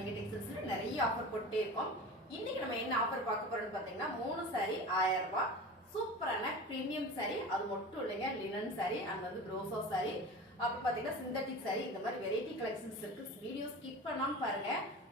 சங்கி டெக்ஸ்டைல்ஸ்ல நிறைய ஆஃபர் போட்டுட்டே இருக்கோம். இன்னைக்கு நம்ம என்ன ஆஃபர் பார்க்க போறோம்னு பாத்தீங்கன்னா 3 சாரி 1000 ரூபாய் சூப்பரான பிரீமியம் சாரி. அது மட்டும் இல்லைங்க, லினன் சாரி அண்ட் வந்து ப்ரோசோ சாரி, அப்புறம் பாத்தீங்கன்னா சிந்தட்டிக் சாரி, இந்த மாதிரி வெரைட்டி கலெக்ஷன்ஸ் இருக்கு. வீடியோ ஸ்கிப் பண்ணாம பாருங்க.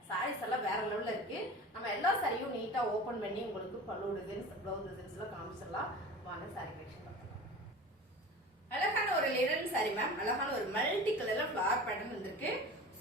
சாரீஸ் எல்லாம் வேற லெவல்ல இருக்கு. நம்ம எல்லா சாரியும் நீட்டா ஓபன் பண்ணி உங்களுக்கு பல்லு டிசைன்ஸ், ப்ளவுஸ் டிசைன்ஸ் எல்லாம் காமிச்சிடலாம். வாங்க சாரி கலெக்ஷன் பார்க்கலாம். அழகான ஒரு லினன் சாரி மேம், அழகான ஒரு மல்டி கலர்ல ஃபிளவர் பேட்டர்ன் வந்திருக்கு.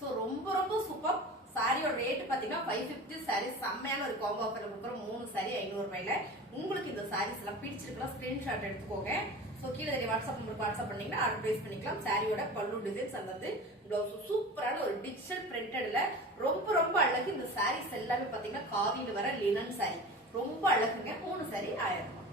ஸோ ரொம்ப ரொம்ப சூப்பர். சாரியோட ரேட் பாத்தீங்கன்னா 550 சாரி. செம்மையான ஒரு காம்போ ஆஃபர்ல கொடுக்குறோம். 3 சாரி 500 ரூபாயில. உங்களுக்கு இந்த சாரீஸ் எல்லாம் பிடிச்சிருக்கலாம், ஸ்கிரீன்ஷாட் எடுத்துக்கோங்க. ஸோ கீழே வாட்ஸ்அப் நம்பருக்கு வாட்ஸ்அப் பண்ணீங்கன்னா ஆர்டர் பிளேஸ் பண்ணிக்கலாம். சாரியோட பல்லு டிசைன்ஸ் அது வந்து பிளவுஸ் சூப்பரான ஒரு டிஜிட்டல் பிரிண்டட்ல ரொம்ப ரொம்ப அழகு. இந்த சாரீஸ் எல்லாமே பாத்தீங்கன்னா காவியில வர லினன் சாரி, ரொம்ப அழகுங்க. 3 சாரி 1000 ரூபாய்.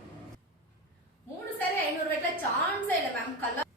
3 சாரி 500 ரூபாய்க்குல சான்ஸே இல்ல மேம். கலர்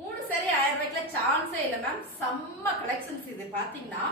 3 சாரி 1000 ரூபாய்க்குல சான்ஸே இல்ல மேம். செம்ம கலெக்ஷன்ஸ். இது பாத்தீங்கன்னா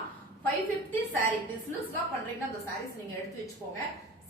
550 சாரி. பிசினஸ் எல்லாம் பண்றீங்கன்னா அந்த சாரீஸ் நீங்க எடுத்து வச்சுக்கோங்க.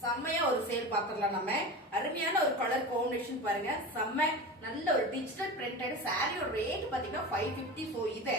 செம்மையா ஒரு சேல் பாத்திரலாம். நம்ம அருமையான ஒரு கலர் காம்பினேஷன் பாருங்க. செம்ம நல்ல ஒரு டிஜிட்டல் பிரிண்டட் சாரியோட ரேட் பாத்தீங்கன்னா 550. சோ இத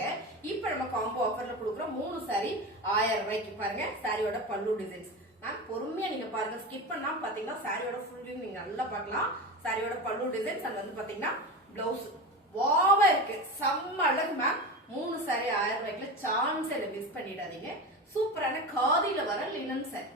இப்ப நம்ம காம்போ ஆஃபர்ல கொடுக்குறோம். 3 சாரி 1000 ரூபாய்க்கு. பாருங்க சாரியோட பல்லு டிசைன்ஸ். மேம் பொறுமையா நீங்க பாருங்க, ஸ்கிப் பண்ணாம பாத்தீங்கன்னா சாரியோட ஃபுல் வியூ நீங்க நல்லா பார்க்கலாம். சாரியோட பல்லு டிசைன்ஸ் அது வந்து பாத்தீங்கன்னா பிளவுஸ் வாவா இருக்கு. செம்ம அழகு மேம். 3 சாரி 1000 ரூபாய்க்குல சான்ஸ் இல்ல, மிஸ் பண்ணிடாதீங்க. சூப்பரான காதியில வர லினன் சாரி,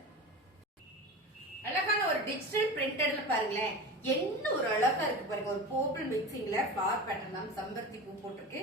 அழகான ஒரு டிஜிட்டல் பிரிண்டட்ல பாருங்களேன். என்ன ஒரு அழகா இருக்கு பாருங்க. ஒரு பர்பிள் மிக்சிங்ல ஃபிளவர் பேட்டர்ன் தான், செம்பருத்தி பூ போட்டிருக்கு.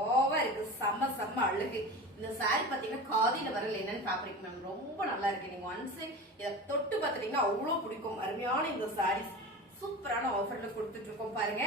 ஓவா இருக்கு. செம்ம செம்ம அழகு. இந்த சாரி பாத்தீங்கன்னா காதியில வர லினன் ஃபேப்ரிக் மேம், ரொம்ப நல்லா இருக்கு. நீங்க ஒன்ஸ் இத தொட்டு பாத்துட்டீங்கன்னா அவ்வளவு பிடிக்கும். அருமையான இந்த சாரீஸ் சூப்பரான ஆஃபர்ல கொடுத்துட்டு இருக்கோம் பாருங்க.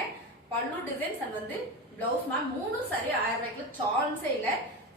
பல்லு டிசைன்ஸ் அண்ட் வந்து பிளவுஸ் மேம். 3 சாரி 1000 ரூபாய்க்குல சான்ஸே இல்ல.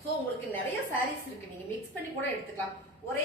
சோ உங்களுக்கு நிறைய சாரீஸ் இருக்கு, நீங்க மிக்ஸ் பண்ணி கூட எடுத்துக்கலாம். ஒரே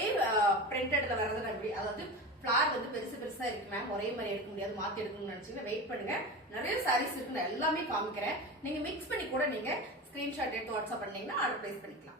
பிரிண்டட்ல வர்றது அப்படி, அதாவது ஃபிளார் வந்து பெருசு பெருசா இருக்கு மேம். ஒரே மாதிரி எடுக்க முடியாது, மாத்தி எடுக்கணும்னு நினைச்சீங்கன்னா வெயிட் பண்ணுங்க. நிறைய சாரீஸ் இருக்கு, நான் எல்லாமே காமிக்கிறேன். நீங்க மிக்ஸ் பண்ணி கூட நீங்க ஸ்கிரீன்ஷாட் எடுத்து வாட்ஸ்அப் பண்ணீங்கன்னா ஆர்டர் பிளேஸ் பண்ணிக்கலாம்.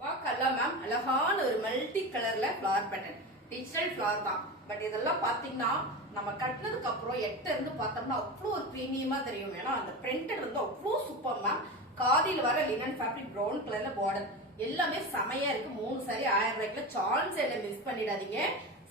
வா கலா மேம், அழகான ஒரு மல்டி கலர்ல ஃபிளவர் பேட்டர்ன், டிஜிட்டல் ஃபிளவர் தான். பட் இதெல்லாம் பாத்தீங்கன்னா நம்ம கட்டினதுக்கு அப்புறம் எட்ட இருந்து பார்த்தோம்னா அவ்வளோ ஒரு பிரீமியமா தெரியும். ஏன்னா அந்த பிரிண்டட் வந்து அவ்வளோ சூப்பர் மேம். காதியில் வர லினன் ஃபேப்ரிக் பிரவுன் கலர்ல பார்டர் எல்லாமே செமையா இருக்கு. 3 சாரி 1000 ரூபாய்க்குல சான்ஸ் எல்லாம் மிஸ் பண்ணிடாதீங்க.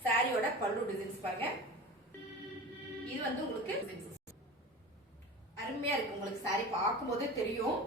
சாரியோட பல்லு டிசைன்ஸ் பாருங்க. இது வந்து உங்களுக்கு அருமையா இருக்கு. உங்களுக்கு சாரி பார்க்கும் போதே தெரியும்,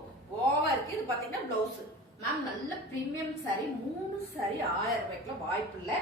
ஓவா இருக்கு. இது பாத்தீங்கன்னா பிளவுஸ் மேம், நல்ல பிரீமியம் சாரி. 3 சாரி 1000 ரூபாய்க்குல வாய்ப்பு இல்ல.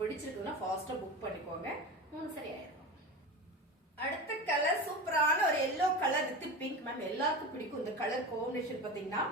பிடிச்சிருக்குன்னா ஃபாஸ்டா புக் பண்ணிக்கோங்க. 3 சாரி 1000 ரூபாய். அடுத்த கலர் சூப்பரான ஒரு yellow colour with pink ma'am. எல்லாருக்கும் பிடிக்கும் இந்த கலர் காம்பினேஷன். பாத்தீங்கன்னா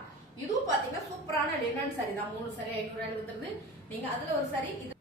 இதுவும் பாத்தீங்கன்னா சூப்பரான லினன் சாரி தான். 3 சாரி 500 ரூபாய் வந்துருது. நீங்க அதுல ஒரு சாரி இது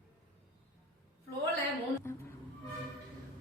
ஃப்ளோல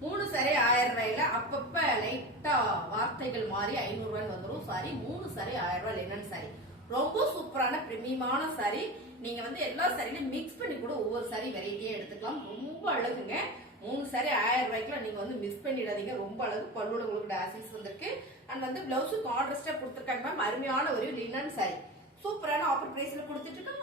3 சாரி 1000 ரூபாயில அப்பப்ப லைட்டா வார்த்தைகள் மாறி 500 ரூபாய் வந்துடும். சாரி 3 சாரி 1000 ரூபாய் லினன் சாரி. ரொம்ப சூப்பரான பிரீமியமான சாரி. நீங்க வந்து எல்லா சாரிலையும் மிக்ஸ் பண்ணி கூட ஒவ்வொரு சாரி வெரைட்டியா எடுத்துக்கலாம். ரொம்ப அழகுங்க. 3 சாரி 1000 ரூபாய்க்குல நீங்க வந்து மிஸ் பண்ணிடாதீங்க. ரொம்ப அழகு. பல்லுல உங்களுக்கு டாசில்ஸ் வந்திருக்கு. அண்ட் வந்து பிளவுஸ் கான்ட்ராஸ்டா கொடுத்துருக்காங்க மேம். அருமையான ஒரு லினன் சாரி. சூப்பரான ஆஃபர் பிரைஸ்ல கொடுத்துட்டு இருக்கோம்.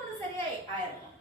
3 சாரி 1000 ரூபாய்.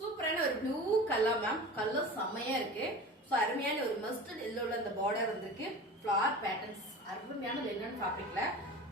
சூப்பரான ஒரு ப்ளூ கலர் மேம். கலர் செம்மையா இருக்கு. ஸோ அருமையான ஒரு மஸ்டர்ட் எல்லோல அந்த பார்டர் வந்திருக்கு. ஃபிளவர் பேட்டர்ன்ஸ் அருமையான லினன் ஃபேப்ரிக்ல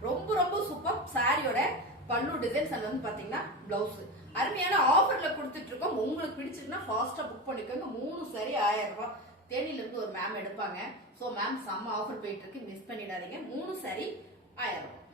ரொம்ப ரொம்ப சூப்பர். சாரியோட பல்லு டிசைன்ஸ் அது வந்து பாத்தீங்கன்னா பிளவுஸ் அருமையான ஆஃபர்ல கொடுத்துட்டு இருக்கோம். உங்களுக்கு பிடிச்சிருக்குன்னா ஃபாஸ்டா புக் பண்ணிக்கோங்க. 3 சாரி 1000 ரூபாய். தேனியில இருந்து ஒரு மேம் எடுப்பாங்க. ஸோ மேம் செம்ம ஆஃபர் போயிட்டு இருக்கு, மிஸ் பண்ணிடாதீங்க. 3 சாரி 1000 ரூபாய்.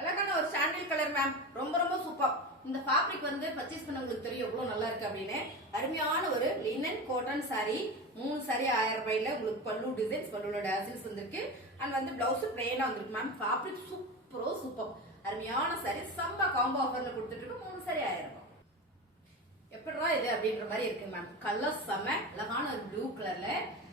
அழகான ஒரு சாண்டில் கலர் மேம், ரொம்ப ரொம்ப சூப்பர். இந்த ஃபேப்ரிக் வந்து பர்ச்சேஸ் பண்ண உங்களுக்கு தெரியும் எவ்வளவு நல்லா இருக்கு அப்படின்னு. அருமையான ஒரு லினன் காட்டன் சாரி. 3 சாரி 1000 ரூபாயில உங்களுக்கு பல்லு டிசைன்ஸ், பல்லுல டாசில்ஸ் வந்திருக்கு. அண்ட் வந்து பிளவுஸ் பிளெயினா வந்திருக்கு மேம். ஃபேப்ரிக் சூப்பரோ சூப்பர். அருமையான சாரி. செம்ம காம்போ ஆஃபர்ல கொடுத்துட்டு இருக்கு. 3 சாரி 1000 ரூபாய். எப்படிடா இது அப்படின்ற மாதிரி இருக்கு மேம். கலர் செம்ம அழகான ஒரு ப்ளூ கலர்ல.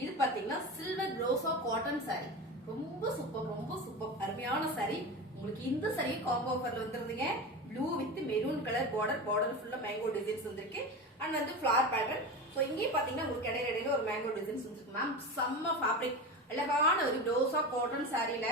இது பாத்தீங்கன்னா சில்வர் ப்ரோசா காட்டன் சாரி. ரொம்ப சூப்பர், ரொம்ப சூப்பர். அருமையான சாரி. உங்களுக்கு இந்த சாரி காம்போ ஆஃபர்ல வந்துருதுங்க. Blue with maroon colour border. Border ஃபுல்லா மேங்கோ டிசைன்ஸ் வந்திருக்கு. அண்ட் வந்து ஃபிளவர் பேட்டர்ன். ஸோ இங்கே பாத்தீங்கன்னா உங்களுக்கு இடையில ஒரு மேங்கோ டிசைன்ஸ் வந்துருக்கு மேம். செம்ம ஃபேப்ரிக். அழகான ஒரு ப்ரோசா காட்டன் சாரியில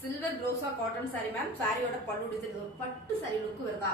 சில்வர் ப்ரோசா காட்டன் சாரி மேம். சாரியோட பல்லு டிசைன் ஒரு பட்டு சாரி லுக் வருதா,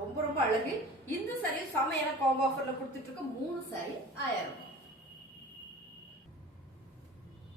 ரொம்ப ரொம்ப அழகு. இந்த சாரி செம்மையான காம்போ ஆஃபர்ல கொடுத்துட்டு இருக்க. 3 சாரி 1000 ரூபாய்.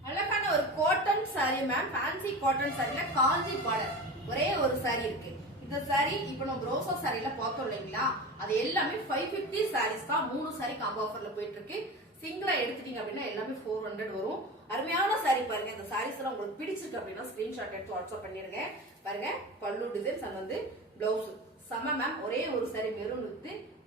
அழகான ஒரு cotton sari ma'am. Fancy cotton சாரில காஞ்சி பார்டர் ஒரே ஒரு சாரி இருக்கு. இந்த சாரி இப்ப நம்ம ரோசா சாரியில பார்த்தோம் இல்லைங்களா, அது எல்லாமே 550 சாரீஸ் தான். 3 சாரி காம்போ ஆஃபர்ல போயிட்டு இருக்கு. சிங்கிளா எடுத்துட்டீங்க அப்படின்னா எல்லாமே 400 வரும். அருமையான சாரி பாருங்க. இந்த சாரீஸ் எல்லாம் உங்களுக்கு பிடிச்சிருக்கு அப்படின்னா ஸ்கிரீன்ஷாட் எடுத்து வாட்ஸ்அப் பண்ணிருங்க. பாருங்க பல்லு டிசைன்ஸ் அண்ட் வந்து பிளவுஸ் செம்ம மேம். ஒரே ஒரு சாரி மெரூன் வித்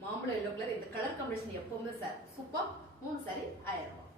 மாம்பழம் எல்லோ கலர். இந்த கலர் காம்பினேஷன் எப்பவுமே சார் சூப்பர். 3 சாரி 1000 ரூபாய்.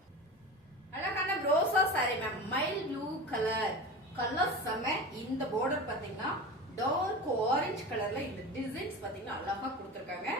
அழகான ரோசா சாரி மேம், மைல் ப்ளூ கலர். கலர் செம்ம. இந்த பார்டர் பாத்தீங்கன்னா டார்க் ஆரஞ்சு கலர்ல இந்த டிசைன்ஸ் பாத்தீங்கன்னா அழகா கொடுத்திருக்காங்க.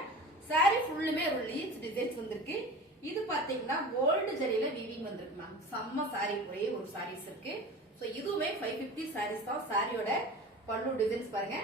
சாரி ஃபுல்லுமே ஒரு லீவ்ஸ் டிசைன்ஸ் வந்திருக்கு. இது பாத்தீங்கன்னா கோல்டு ஜரியில வீவிங் வந்திருக்கு மேம். செம்ம சாரி. ஒரே ஒரு சாரீஸ் இருக்கு. சோ இதுவுமே 550 சாரீஸ் தான். சாரியோட பல்லு டிசைன்ஸ் பாருங்க.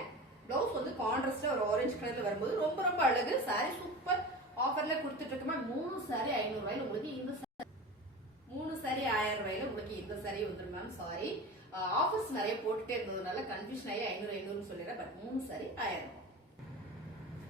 பிளவுஸ் வந்து கான்ட்ராஸ்டா ஒரு ஆரஞ்சு கலர்ல வரும்போது ரொம்ப ரொம்ப அழகு. சாரி சூப்பர் ஆஃபர்ல கொடுத்துட்டு இருக்கோம். 3 சாரி 500 ரூபாயில உங்களுக்கு இந்த 3 சாரி 1000 ரூபாயில உங்களுக்கு இந்த சாரி வந்துடும் மேம். சாரி ஆஃபர்ஸ் நிறைய போட்டுட்டே இருந்ததுனால கன்ஃபியூஷன் ஆகி 500 500 சொல்லிடுறேன். பட் 3 சாரி 1000 ரூபாய்.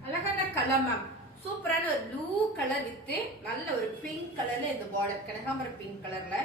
அழகான கலர் மேம். சூப்பரான ஒரு ப்ளூ கலர் வித் நல்ல ஒரு பிங்க் கலர்ல இந்த பார்டர் கனகாம்பரம் பிங்க் கலர்ல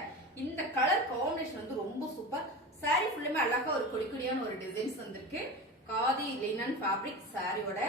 இந்த கலர் காம்பினேஷன் வந்து ரொம்ப சூப்பர். சாரி ஃபுல்லுமே அழகா ஒரு கொடி கொடியான ஒரு டிசைன்ஸ் வந்திருக்கு. Khadi linen fabric. சாரியோட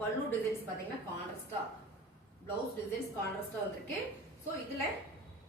பல்லு டிசைன்ஸ் பாத்தீங்கன்னா கான்ட்ராஸ்டா, பிளவுஸ் டிசைன்ஸ் கான்ட்ராஸ்டா வந்திருக்கு. சோ இதுல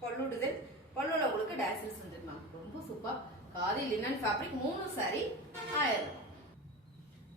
பல்லு டிசைன், பல்லுல உங்களுக்கு டாசல்ஸ் வந்துருக்கு மேம். ரொம்ப super. Khadi linen fabric. 3 sari 1000 ரூபாய்.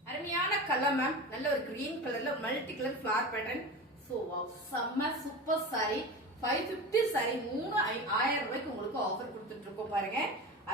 அருமையான கலர் மேம். நல்ல ஒரு கிரீன் கலர்ல multi colour flower pattern. So wow செம்ம சூப்பர் சாரி. 550 சாரி 1000 ரூபாய்க்கு உங்களுக்கு ஆஃபர் கொடுத்துட்டு இருக்கோம் பாருங்க.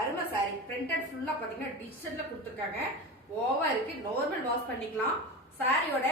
அருமை சாரி. பிரிண்டட் ஃபுல்லா பாத்தீங்கன்னா டிஜிட்டல்ல கொடுத்துருக்காங்க. ஓவா இருக்கு. நார்மல் வாஷ் பண்ணிக்கலாம். சாரியோட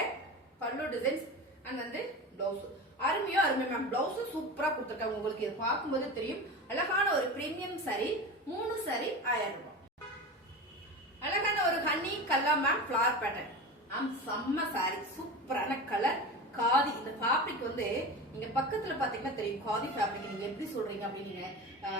பல்லு டிசைன்ஸ் அண்ட் வந்து பிளவுஸ் அருமையோ அருமை மேம். பிளவுஸ் சூப்பரா கொடுத்துருக்காங்க. உங்களுக்கு இது பார்க்கும்போது தெரியும். அழகான ஒரு பிரீமியம் சாரி. 3 சாரி 1000 ரூபாய். அழகான ஒரு honey colour ma'am. Flower pattern ma'am. செம்ம சாரி. சூப்பரான கலர். காதி இந்த ஃபேப்ரிக் வந்து நீங்க பக்கத்துல பாத்தீங்கன்னா தெரியும். காதி ஃபேப்ரிக் நீங்க எப்படி சொல்றீங்க அப்படின்னு நீங்க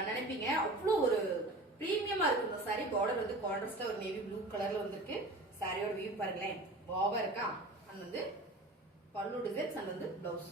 நினைப்பீங்க. அவ்வளவு ஒரு பிரீமியமா இருக்கு இந்த சாரி. பார்டர் வந்து கான்ட்ராஸ்டா ஒரு நேவி ப்ளூ கலர்ல வந்திருக்கு. சாரியோட வியூ பாருங்களேன். வாவா இருக்கா. அண்ட் வந்து பல்லு டிசைன்ஸ் அண்ட் வந்து பிளவுஸ்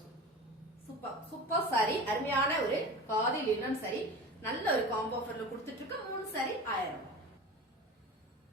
சூப்பர் சூப்பர் சாரி. அருமையான ஒரு காதி லினன் சாரி. நல்ல ஒரு காம்போ ஆஃபர்ல கொடுத்துட்டு இருக்க. 3 சாரி 1000 ரூபாய்.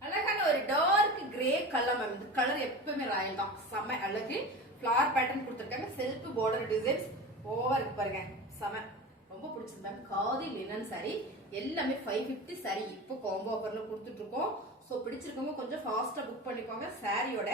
அழகான ஒரு டார்க் கிரே கலர் மேம். இந்த கலர் எப்பவுமே ராயல் தான். செம அழகு. ஃபிளவர் பேட்டர்ன் கொடுத்துருக்காங்க. செல்ஃப் பார்டர் டிசைன்ஸ் ஓவர் இருக்கு பாருங்க. செம ரொம்ப பிடிச்சது மேம். Khadi linen sorry. எல்லாமே 550 சாரி இப்போ காம்போ ஆஃபர்ல கொடுத்துட்டு இருக்கோம். சோ பிடிச்சிருக்கவங்க கொஞ்சம் ஃபாஸ்டா புக் பண்ணிக்கோங்க. சாரியோட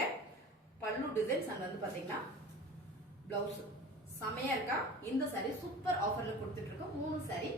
பல்லு டிசைன்ஸ் அங்க வந்து பாத்தீங்கன்னா பிளவுஸ் செமையா இருக்கா. இந்த சாரி சூப்பர் ஆஃபர்ல கொடுத்துட்டு இருக்கோம். 3 சாரி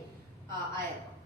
1000 ரூபாய்.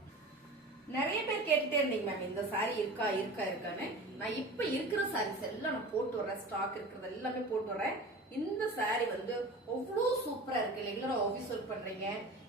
நிறைய பேர் கேட்டுட்டே இருந்தீங்க மேம் இந்த சாரி இருக்கா இருக்கா இருக்கான்னு. நான் இப்ப இருக்கிற சாரீஸ் எல்லாம் நான் போட்டு வரேன். ஸ்டாக் இருக்கிறது எல்லாமே போட்டு வரேன். இந்த சாரி வந்து அவ்வளோ சூப்பரா இருக்கு. ரெகுலரா ஆஃபீஸ் ஒர்க் பண்றீங்க,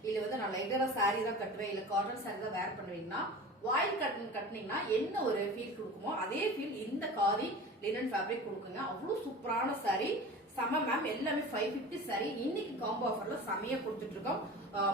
இல்ல வந்து நான் ரெகுலரா சாரி தான் கட்டுவேன், இல்ல காட்டன் சாரி தான் வேர் பண்ணுவீங்கன்னா வாயில் கட்டினீங்கன்னா என்ன ஒரு ஃபீல் கொடுக்குமோ அதே ஃபீல் இந்த காதி லினன் ஃபேப்ரிக் கொடுக்குங்க. அவ்வளோ சூப்பரான சாரி. செம மேம். எல்லாமே 550 சாரி. இன்னைக்கு காம்போ ஆஃபர்ல செமையா கொடுத்துட்டு இருக்கோம்.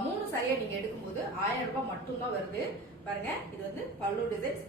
3 சாரியா நீங்க எடுக்கும்போது 1000 ரூபாய் மட்டும் தான் வருது. பாருங்க இது வந்து பல்லு டிசைன்ஸ்.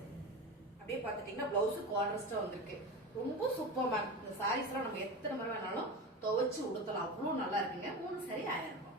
அப்படியே பாத்துட்டீங்கன்னா பிளவுஸ் கான்ட்ராஸ்டா வந்திருக்கு. ரொம்ப சூப்பர் மேம். இந்த சாரீஸ் எல்லாம் நம்ம எத்தனை முறை வேணாலும் துவைச்சு உடுத்தலாம். அவ்வளவு நல்லா இருக்குங்க. 3 சாரி 1000 ரூபாய்.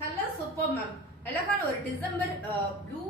Colour super ma'am. அழகான ஒரு டிசம்பர் ப்ளூ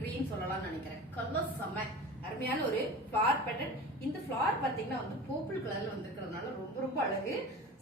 கிரீன் சொல்லலாம்னு நினைக்கிறேன். கலர் செம்ம அருமையான ஒரு ஃபிளவர் பேட்டர்ன். இந்த ஃபிளவர் பாத்தீங்கன்னா வந்து பர்பிள் கலர்ல வந்திருக்கிறதுனால ரொம்ப ரொம்ப அழகு.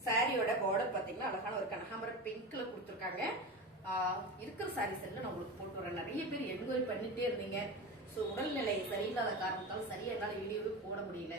சாரியோட பார்டர் பாத்தீங்கன்னா அழகான ஒரு கனகாம்பரம் பிங்க்ல கொடுத்துருக்காங்க. இருக்கிற சாரீஸ் எல்லாம் நான் உங்களுக்கு போட்டு வரேன். நிறைய பேர் என்கொயரி பண்ணிட்டே இருந்தீங்க. ஸோ உடல்நிலை சரியில்லாத காரணத்தால் சரியா என்னால் வீடியோவே போட முடியல.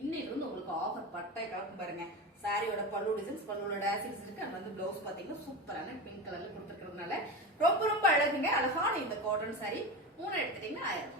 இன்னைக்கு உங்களுக்கு ஆஃபர் பட்டை கலக்கும் பாருங்க. சாரியோட பல்லு டிசைன்ஸ், பல்லுவோட டாசில்ஸ் இருக்கு. அது வந்து பிளவுஸ் பாத்தீங்கன்னா சூப்பரான பிங்க் கலர்ல கொடுத்துருக்கிறதுனால ரொம்ப ரொம்ப அழகுங்க. அழகான இந்த காட்டன் சாரி 3 எடுத்துட்டீங்கன்னா 1000 ரூபாய்.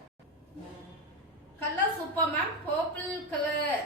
Colour super ma'am. Purple colour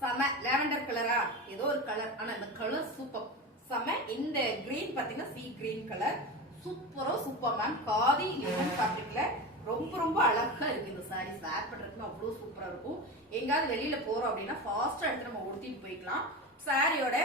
செம. லாவெண்டர் கலரா ஏதோ ஒரு கலர், ஆனா இந்த கலர் சூப்பர் செம. இந்த கிரீன் பாத்தீங்கன்னா சீ கிரீன் கலர். சூப்பரோ சூப்பர் மேம். காதி லினன் ஃபேப்ரிக்ல ரொம்ப ரொம்ப அழகா இருக்கு. இந்த சாரீஸ் வேர் பண்றதுக்கு அவ்வளவு சூப்பரா இருக்கும். எங்காவது வெளியில போறோம் அப்படின்னா ஃபாஸ்டா எடுத்து நம்ம உடுத்திட்டு போய்க்கலாம். சாரியோட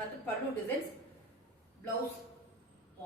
வந்து பல்லு டிசைன்ஸ், பிளவுஸ்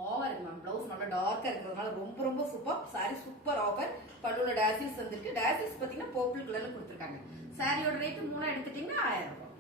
ஓவர் இருக்கு மேம். பிளவுஸ் நல்லா டார்க்கா இருக்கிறதுனால ரொம்ப ரொம்ப சூப்பர். Sari super offer. பல்லுல டாசில்ஸ் வந்திருக்கு. டாசில்ஸ் பாத்தீங்கன்னா பர்பிள் கலர்ல கொடுத்துருக்காங்க. சாரியோட ரேட் 3 எடுத்துட்டீங்கன்னா 1000 ரூபாய்.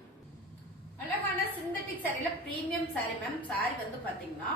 அழகான சிந்தட்டிக் சாரியில பிரீமியம் சாரி மேம். சாரி வந்து பாத்தீங்கன்னா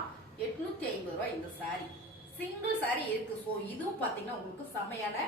850 ரூபாய் இந்த சாரி. சிங்கிள் சாரி இருக்கு. சோ இதுவும் பாத்தீங்கன்னா உங்களுக்கு செமையான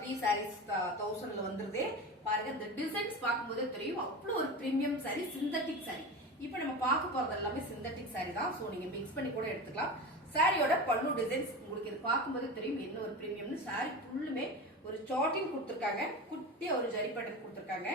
3 சாரீஸ் 1000ல வந்துருது. பாருங்க இந்த டிசைன்ஸ் பார்க்கும்போதே தெரியும் அவ்வளவு ஒரு பிரீமியம் சாரி, சிந்தட்டிக் சாரி. இப்போ நம்ம பார்க்க போறது எல்லாமே சிந்தட்டிக் சாரி தான். சோ நீங்க மிக்ஸ் பண்ணி கூட எடுத்துக்கலாம். சாரியோட பல்லு டிசைன்ஸ் உங்களுக்கு இது பார்க்கும்போதே தெரியும் என்ன ஒரு பிரீமியம்னு. சாரி ஃபுல்லுமே ஒரு சாட்டிங் கொடுத்துருக்காங்க, குட்டியா ஒரு ஜரி பேட்டர்ன் கொடுத்துருக்காங்க.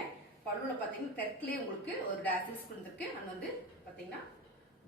பல்லுல பாத்தீங்கன்னா தெற்குலயே உங்களுக்கு ஒரு டேசல்ஸ் கொடுத்துருக்கு. அண்ட் வந்து பாத்தீங்கன்னா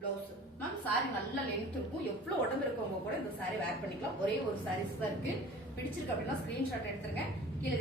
பிளவுஸ். மேம் சாரி நல்ல லென்த் இருக்கும், எவ்வளவு உடம்பு இருக்கவங்க கூட இந்த சாரி வேர் பண்ணிக்கலாம். ஒரே ஒரு சாரீஸ் தான் இருக்கு. பிடிச்சிருக்கு அப்படின்னா ஸ்கிரீன்ஷாட் எடுத்துருங்க, கீழே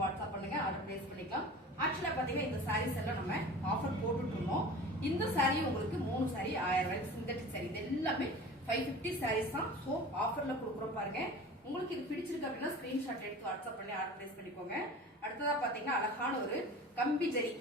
வாட்ஸ்அப் பண்ணுங்க, ஆர்டர் பிளேஸ் பண்ணிக்கலாம். ஆக்சுவலா பாத்தீங்கன்னா இந்த சாரீஸ் எல்லாம் நம்ம ஆஃபர் போட்டுட்டு இருந்தோம். இந்த சாரி உங்களுக்கு 3 சாரி 1000 ரூபாய்க்கு சிந்தட்டிக் சாரி. இது எல்லாமே 550 சாரீஸ் தான். ஸோ ஆஃபர்ல கொடுக்குறோம் பாருங்க. உங்களுக்கு இது பிடிச்சிருக்கு அப்படின்னா ஸ்கிரீன்ஷாட் எடுத்து வாட்ஸ்அப் பண்ணி ஆர்டர் பிளேஸ் பண்ணிக்கோங்க. அடுத்ததா பாத்தீங்கன்னா அழகான ஒரு கம்பி ஜரி.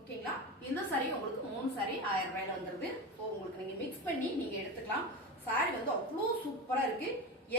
ஓகேங்களா, இந்த சாரி உங்களுக்கு 3 சாரி 1000 ரூபாயில வந்துருது. ஸோ உங்களுக்கு நீங்க மிக்ஸ் பண்ணி நீங்க எடுத்துக்கலாம். சாரி வந்து அவ்வளோ சூப்பரா இருக்கு,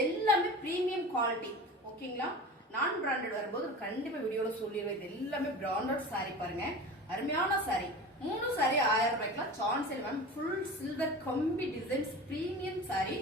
எல்லாமே பிரீமியம் குவாலிட்டி. ஓகேங்களா, நான் பிராண்டட் வரும்போது கண்டிப்பா வீடியோல சொல்லிடுவேன். இது எல்லாமே பிராண்டட் சாரி. பாருங்க அருமையான சாரி. 3 சாரி 1000 ரூபாய்க்குலாம் சான்ஸ் இல்லை மேம். ஃபுல் சில்வர் கம்பி டிசைன்ஸ் பிரீமியம் சாரி.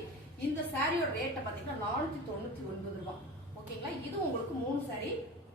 இந்த சாரியோட ரேட்டை பாத்தீங்கன்னா 499 ரூபாய். ஓகேங்களா, இது உங்களுக்கு 3 சாரி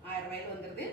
1000 ரூபாயில வந்துருது.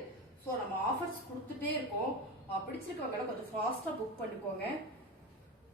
ஸோ நம்ம ஆஃபர்ஸ் கொடுத்துட்டே இருக்கோம். பிடிச்சிருக்கவங்க கொஞ்சம் ஃபாஸ்டா புக் பண்ணிக்கோங்க.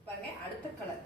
பாருங்க அடுத்த கலர்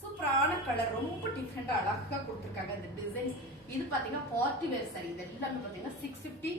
சூப்பரான கலர், ரொம்ப டிஃப்ரெண்டா அழகா கொடுத்துருக்காங்க இந்த டிசைன்ஸ். இது பாத்தீங்கன்னா பார்ட்டி வேர் சாரி. இது எல்லாமே பாத்தீங்கன்னா 650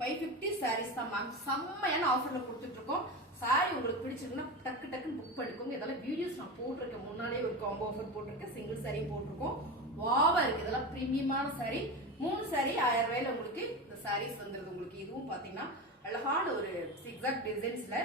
550 சாரீஸ் தான் மேம். செம்மையான ஆஃபர்ல கொடுத்துட்டு இருக்கோம். சாரி உங்களுக்கு பிடிச்சிருக்குன்னா டக்கு டக்குன்னு புக் பண்ணிக்கோங்க. இதெல்லாம் வீடியோஸ் நான் போட்டிருக்கேன், முன்னாலே ஒரு காம்போ ஆஃபர் போட்டிருக்கேன், சிங்கிள் சாரியும் போட்டிருக்கோம். வாவா இருக்கு, இதெல்லாம் பிரீமியமான சாரி. 3 சாரி 1000 ரூபாயில உங்களுக்கு இந்த சாரீஸ் வந்துருது. உங்களுக்கு இதுவும் பாத்தீங்கன்னா அழகான ஒரு சிக்ஸாக் டிசைன்ஸ்ல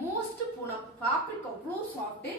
மோஸ்ட் பூனம் ஃபேப்ரிக் அவ்வளோ சாஃப்ட்,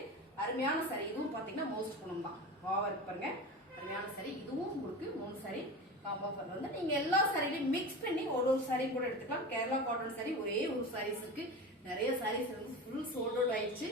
அருமையான சாரி. இதுவும் பாத்தீங்கன்னா மோஸ்ட் பூனம் தான். வாவா இருக்கு பாருங்க, அருமையான சாரி. இதுவும் உங்களுக்கு 3 சாரி காம்போ ஆஃபர் வந்து நீங்க எல்லா சாரிலையும் மிக்ஸ் பண்ணி ஒரு சாரி கூட எடுத்துக்கலாம். கேரளா காட்டன் சாரி ஒரே ஒரு சாரீஸ் இருக்கு, நிறைய சாரீஸ் வந்து ஃபுல் சோல்ட் அவுட் ஆயிடுச்சு.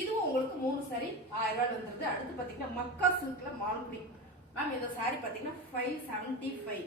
இதுவும் உங்களுக்கு 3 சாரி 1000 ரூபாய் வந்துருது. அடுத்து பாத்தீங்கன்னா மக்கா சில்க்ல மால்குடி மேம். இந்த சாரி பாத்தீங்கன்னா 575.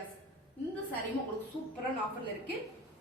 எஸ், இந்த சாரியும் உங்களுக்கு சூப்பரான ஆஃபர்ல இருக்கு.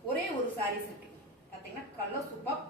ஒரே ஒரு சாரீஸ் இருக்கு பாத்தீங்கன்னா கலர் சூப்பர்.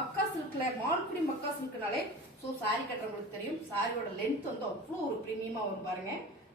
மக்கா சில்க்ல மால்குடி மக்கா சில்க்னாலே ஸோ சாரி கட்டுறவங்களுக்கு தெரியும். சாரியோட லென்த் வந்து அவ்வளோ ஒரு பிரீமியமா வரும் பாருங்க.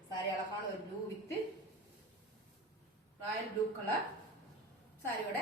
சாரி அழகான ஒரு blue with Royal blue colour. சாரியோட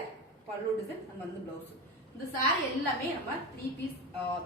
பல்லு டிசைன் நம்ம வந்து பிளவுஸ். இந்த சாரி எல்லாமே நம்ம 3 பீஸ்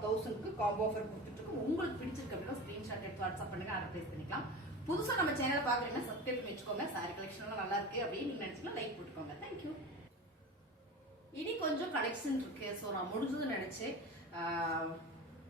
1000க்கு காம்போ ஆஃபர் கொடுத்துட்டு இருக்கோம். உங்களுக்கு பிடிச்சிருக்கு அப்படின்னா ஸ்கிரீன்ஷாட் எடுத்து வாட்ஸ்அப் பண்ணுங்க, ஆர்டர் பிளேஸ் பண்ணிக்கலாம். புதுசா நம்ம சேனலை பாக்குறீங்கன்னா சப்ஸ்கிரைப் பண்ணி வச்சுக்கோங்க. சாரி கலெக்ஷன் எல்லாம் நல்லா இருக்கு அப்படின்னு நீங்க நினைச்சீங்கன்னா லைக் போட்டுக்கோங்க. தேங்க்யூ. இனி கொஞ்சம் கலெக்ஷன் இருக்கு. ஸோ நான் முடிஞ்சதுன்னு நினைச்சு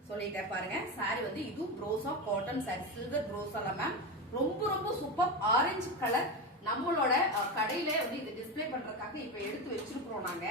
சொல்லிட்டேன் பாருங்க. சாரி வந்து இதுவும் ப்ரோசா காட்டன் சாரி, சில்வர் ப்ரோசால மேம். ரொம்ப ரொம்ப சூப்பர் ஆரஞ்சு கலர். நம்மளோட கடையில வந்து இது டிஸ்பிளே பண்றதுக்காக இப்ப எடுத்து வச்சிருக்கிறோம் நாங்க.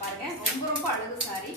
பாருங்க ரொம்ப ரொம்ப அழகு சாரி.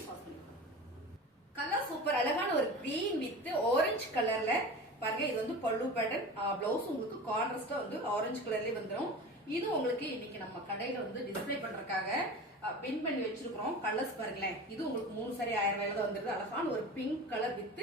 கலர் சூப்பர், அழகான ஒரு கிரீன் வித் ஆரஞ்சு கலர்ல பாருங்க. இது வந்து பல்லு பேட்டர்ன், பிளவுஸ் உங்களுக்கு கான்ட்ராஸ்டா வந்து ஆரஞ்சு கலர்லயே வந்துடும். இது உங்களுக்கு இன்னைக்கு நம்ம கடையில வந்து டிஸ்பிளே பண்றதுக்காக பின் பண்ணி வச்சிருக்கிறோம். கலர்ஸ் பாருங்களேன். இது உங்களுக்கு 3 சாரி 1000 ரூபாயில தான் வந்துருது. அழகான ஒரு pink colour with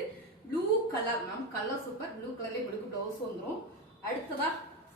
blue colour ma'am. Colour super. Blue கலர்லயே உங்களுக்கு பிளவுஸ் வந்துடும். அடுத்ததா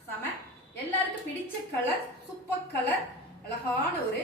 செம எல்லாருக்கும் பிடிச்ச கலர், சூப்பர் கலர், அழகான ஒரு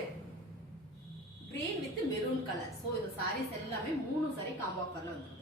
green with maroon colour. So இந்த சாரீஸ் எல்லாமே 3 சாரி காம்போ ஆஃபர்ல வந்து